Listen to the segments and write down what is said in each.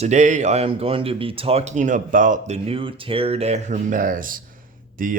Today I am going to be talking about the new Terre de Hermes, the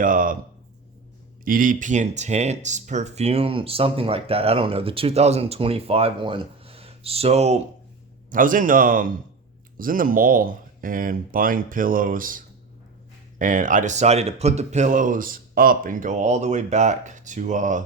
EDP Intense Perfume, something like that. I don't know, the 2025 one. So I was in the mall and buying pillows, and I decided to put the pillows up and go all the way back to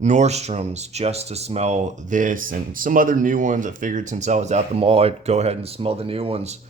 Nordstrom's just to smell this and some other new ones. I figured since I was at the mall, I'd go ahead and smell the new ones.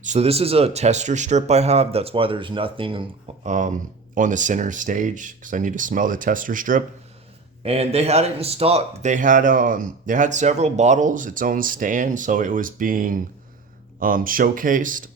So this is a tester strip I have. That's why there's nothing on the center stage because I need to smell the tester strip. And they had it in stock. They had several bottles, its own stand, so it was being showcased.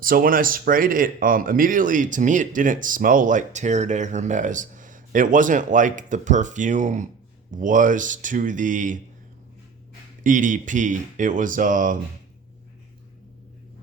So when I sprayed it, immediately to me it didn't smell like Terre de Hermes. It wasn't like the perfume was to the EDP. It was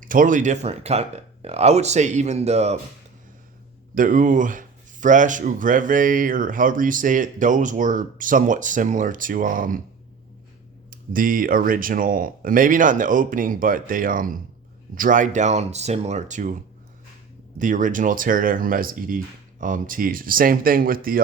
totally different. I would say even the Eau Fresh, Eau Greve, or however you say it, those were somewhat similar to the original. Maybe not in the opening, but they dried down similar to the original Terre de Hermes EDT. Same thing with the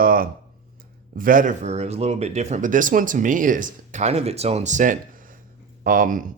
vetiver. It was a little bit different, but this one to me is kind of its own scent. Um,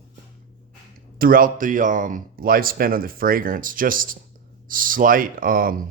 Throughout the lifespan of the fragrance, just slight, a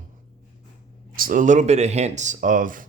little bit of hints of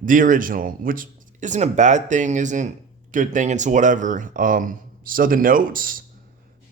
the original, which isn't a bad thing, isn't a good thing. It's whatever. So the notes,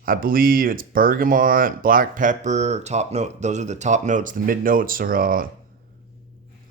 I believe it's bergamot, black pepper, top note. Those are the top notes. The mid notes are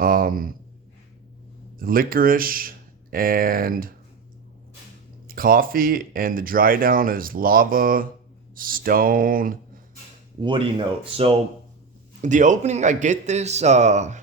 um, licorice and coffee, and the dry down is lava, stone, woody note. So the opening, I get this. I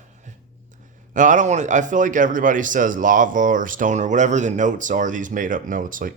don't want to. I feel like everybody says lava or stone or whatever the notes are. These made up notes. Like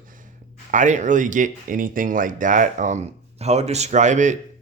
I didn't really get anything like that. How I describe it,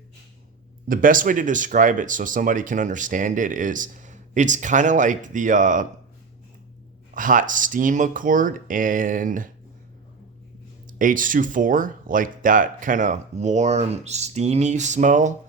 the best way to describe it so somebody can understand it is, it's kind of like the hot steam accord in H24, like that kind of warm, steamy smell,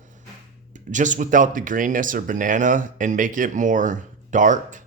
just without the grainness or banana, and make it more dark,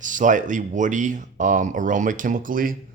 slightly woody, aroma chemically.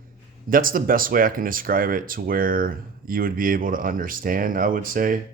That's the best way I can describe it to where you would be able to understand, I would say.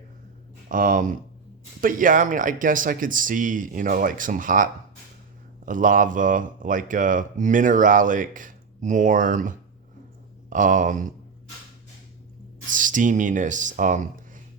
Um, but yeah, I mean, I guess I could see, like some hot lava, like a mineralic, warm, um, steaminess.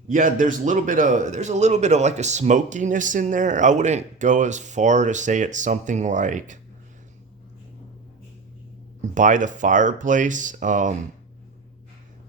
Yeah, there's a little bit of like a smokiness in there. I wouldn't go as far to say it's something like by the fireplace, but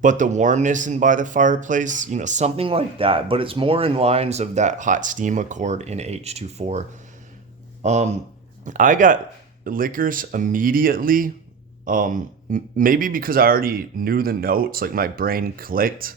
the warmness in by the fireplace, something like that. But it's more in lines of that hot steam accord in H24. Um, I got licorice immediately. Maybe because I already knew the notes, like my brain clicked.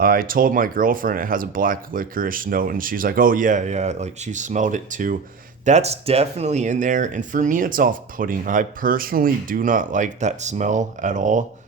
I told my girlfriend it has a black licorice note, and she's like, "Oh yeah, yeah," like she smelled it too. That's definitely in there, and for me, it's off-putting. I personally do not like that smell at all.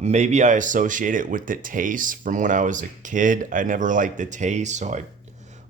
Maybe I associate it with the taste from when I was a kid. I never liked the taste, so I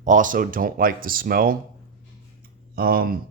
also don't like the smell. Um,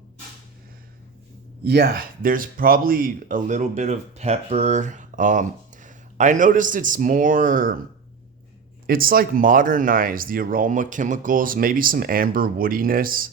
yeah, there's probably a little bit of pepper. I noticed it's like modernized, the aroma chemicals, maybe some amber woodiness.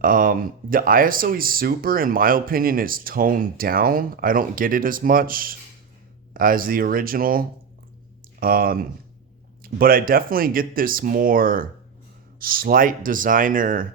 The ISOE Super, in my opinion, is toned down. I don't get it as much as the original. Um, but I definitely get this more slight designer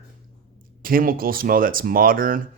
chemical smell that's modern,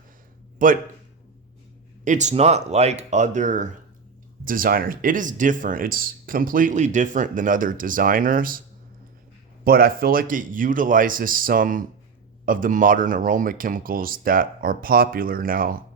but it's not like other designers. It is different. It's completely different than other designers, but I feel like it utilizes some of the modern aroma chemicals that are popular now,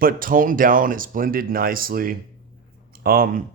but toned down. It's blended nicely. Um,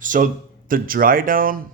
so the dry down,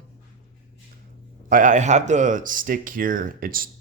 I have the stick here. It's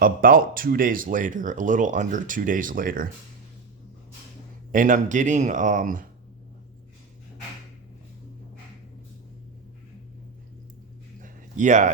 about 2 days later, a little under 2 days later, and I'm getting Yeah,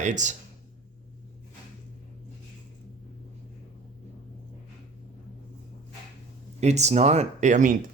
it's not. I mean,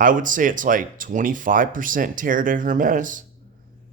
I would say it's like 25% Terre de Hermes.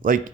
Like,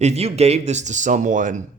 if you gave this to someone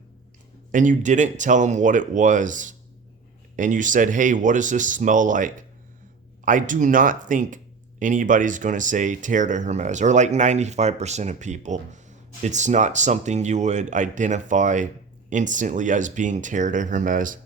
and you didn't tell them what it was, and you said, "Hey, what does this smell like?" I do not think anybody's going to say Terre de Hermes, or like 95% of people. It's not something you would identify instantly as being Terre de Hermes.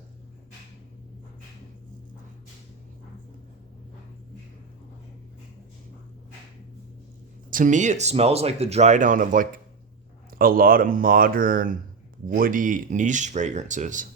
To me, it smells like the dry down of like a lot of modern woody niche fragrances.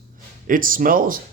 It smells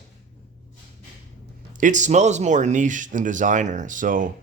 it smells more niche than designer, so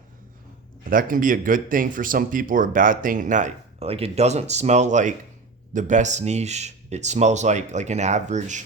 that can be a good thing for some people or a bad thing. Not like it doesn't smell like the best niche. It smells like an average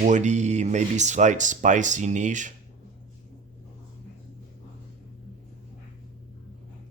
woody, maybe slight spicy niche.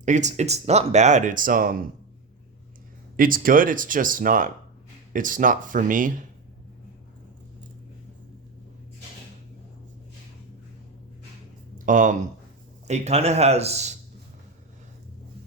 It's not bad. It's good. It's not for me. Um it kind of has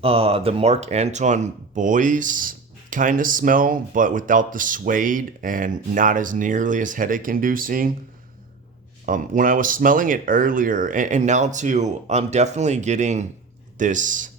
the Marc Anton Boys kind of smell, but without the suede and not as nearly as headache inducing. When I was smelling it earlier, and now too, I'm definitely getting this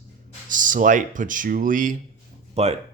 slight patchouli, but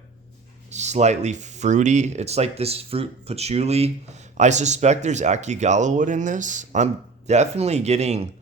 slightly fruity. It's like this fruit patchouli. I suspect there's Akigala wood in this. I'm definitely getting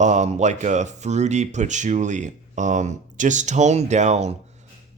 like a fruity patchouli, just toned down,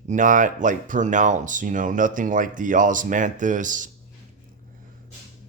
not like pronounced, nothing like the osmanthus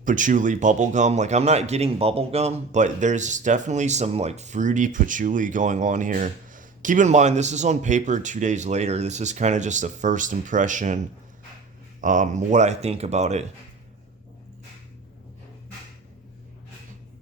patchouli bubblegum. Like I'm not getting bubblegum, but there's definitely some like fruity patchouli going on here. Keep in mind, this is on paper 2 days later. This is kind of just a first impression, what I think about it.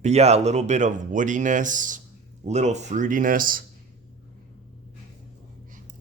But yeah, a little bit of woodiness, little fruitiness,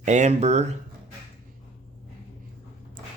amber,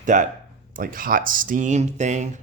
that like hot steam thing.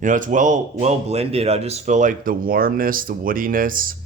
It's well blended. I just feel like the warmness, the woodiness,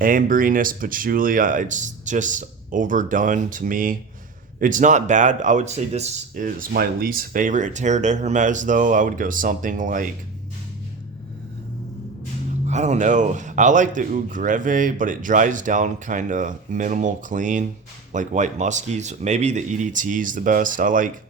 amberiness, patchouli. It's just overdone to me. It's not bad. I would say this is my least favorite Terre de Hermes, though. I would go something like, I don't know. I like the Oud Greve, but it dries down kind of minimal clean, like white muskies. Maybe the EDT is the best. I like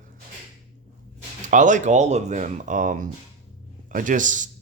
all of them. I just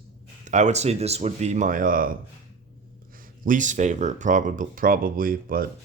I would say this would be my least favorite, probably. But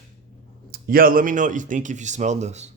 yeah, let me know what you think if you smelled this.